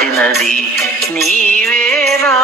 పరచినది నీవేనా?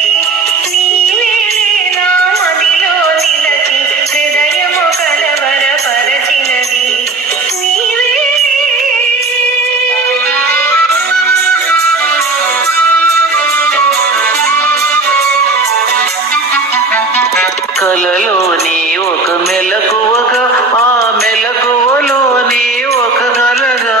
కలలోని ఒక మెలకువగా, ఆ మెలకువలోని ఒక కలగా,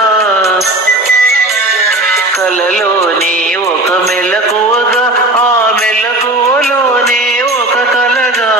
కలలోని ఒక మెలకువగా, ఆ మెలకువలోని ఒక కలగా,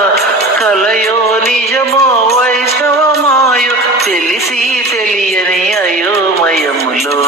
కలయో నిజమో వైష్ణవమాయో తెలిసి తెలియని అయోమయములో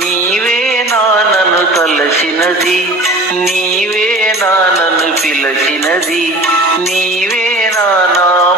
నీవే నన్ను తలచినది, నీవే నన్ను పిలచినది, నీవే నా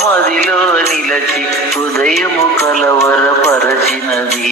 మదిలో నిలచి హృదయము కలవరపరచినది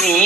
నీ